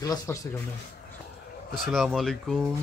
Glass ফাটছে কেমন? আসসালামু আলাইকুম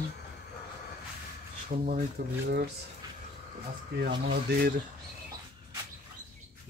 সম্মানিত ভিউয়ার্স, আজকে আমাদের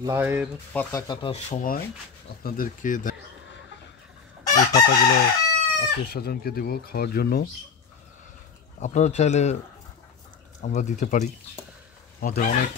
লাউয়ের পাতা কাটার সময় আপনাদেরকে এই পাতাগুলো আত্মীয় স্বজনকে দেবো খাওয়ার জন্য। আপনারা চাইলে আমরা দিতে পারি। আমাদের অনেক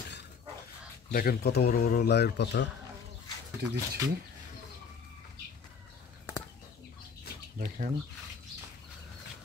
দেখেন কত বড় বড় লাউয়ের পাতা কেটে দিচ্ছি। দেখেন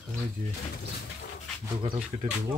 ওই যে ডোকাটাও কেটে দেব।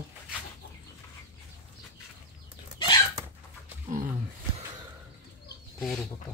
বড় পাতা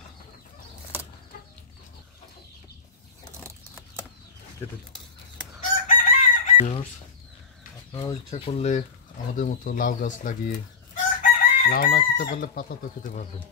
কেটে আপনারা ইচ্ছা করলে আমাদের মতো লাউ গাছ লাগিয়ে লাউ না খেতে পারলে পাতা তো খেতে পারবেন।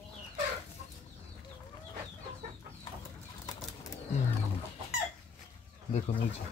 দেখুন এই যে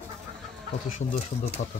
কত সুন্দর সুন্দর পাতা।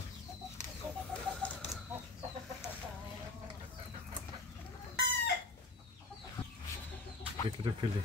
কেটে ফেলে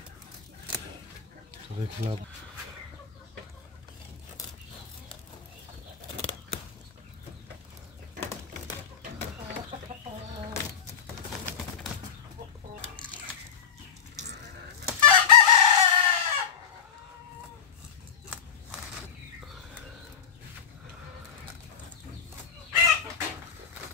দেখলাম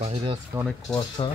বাইরে আজকে অনেক কুয়াশা,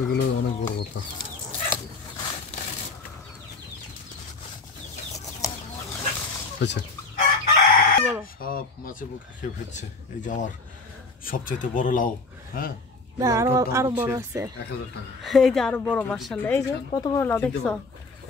এগুলো অনেক বড় কথা। সব মাছে বুকে খেয়ে ফেলছে। এই যে আমার সবচেয়ে বড় লাউ, হ্যাঁ আরো বড় আছে 1000 টাকা। এই যে আরো বড়, মাশাআল্লাহ। এই যে কত বড় লাউ দেখছো?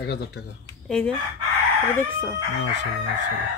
1000 টাকা। এই যে এটা দেখছো? মাশাআল্লাহ মাশাআল্লাহ।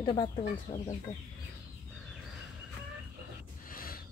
এটা বাড়তে বলছিলাম কালকে।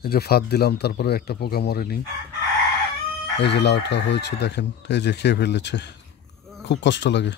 এই যে ফাঁদ দিলাম, তারপরে একটা পোকা মরেনি। এই যে লাউটা হয়েছে দেখেন, এই যে খেয়ে ফেলেছে। খুব কষ্ট লাগে,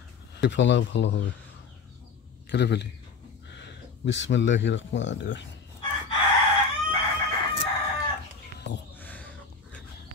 ফেলা ভালো হবে। কেটে ফেলি। বিসমিল্লাহির রহমানির রহিম।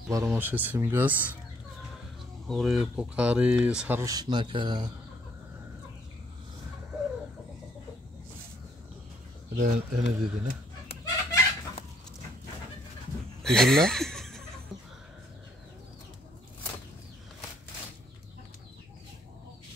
12 মাসে সিম গাছ। ওরে পোকারে সারস না কে। এনে দিবি না? কি বললা?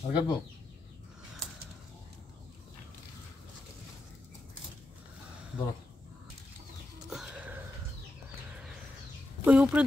আর কাটবো? ধরো। ওই উপরে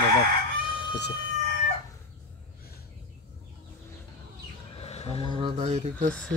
বাবা আচ্ছা আমার লাইয়ের কাছে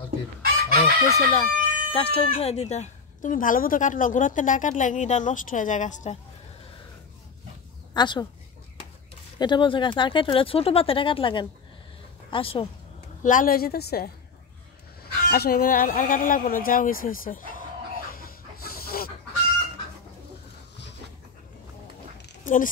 আর কি গাছটা উঠে দিদা, তুমি ভালো মতো কাটো না, ঘোরাতে না কাটলে এটা নষ্ট হয়ে যায় গাছটা। আসো, এটা বলছে গাছ আর কাটো না, ছোট পাতা এটা কাট লাগেন। আসো, লাল হয়ে যেতেছে। আসো, এবার আর কাটা লাগবো না, যা হয়েছে হয়েছে।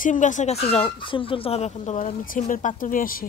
সিম গাছের কাছে যাও, সিম তুলতে হবে এখন তোমার। আমি সিমের পাত্র নিয়ে আসি,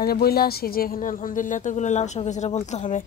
আগে বইলে আসি যে এখানে আলহামদুলিল্লাহ এতগুলো লাউ শাক হয়েছে, বলতে হবে।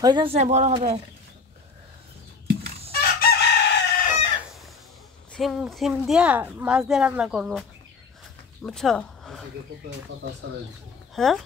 হয়ে যাচ্ছে, বড় হবে। সিম সিম দিয়া মাছ দিয়ে রান্না করবো, বুঝছো? হ্যাঁ,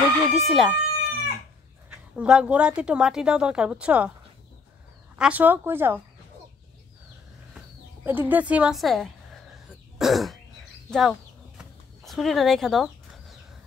বুঝিয়ে দিছিলা। গোড়াতে একটু মাটি দেওয়া দরকার, বুঝছো? আসো, কই যাও? এদিক দিয়ে সিম আছে। যাও ছুরিটা রেখে দাও,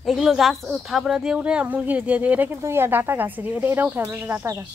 এগুলো গাছ থাবড়া দিয়ে উঠে মুরগির দিয়ে দিও। এটা কিন্তু ডাটা গাছেরই, এটাও খায় না, এটা ডাটা গাছ।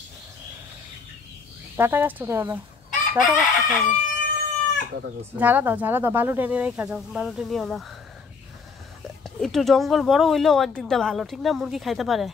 ডাটা গাছটা খেও না, ডাটা গাছটা খাও না। ঝাড়া দাও, বালুটা নিয়ে রেখে যাও, বালুটা নিও না। একটু জঙ্গল বড় হইলেও একদিক দিয়ে ভালো, ঠিক না? মুরগি খাইতে পারে।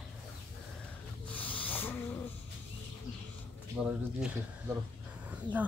দাঁড়াও, এটা দিয়েছি, দাঁড়াও। দাও।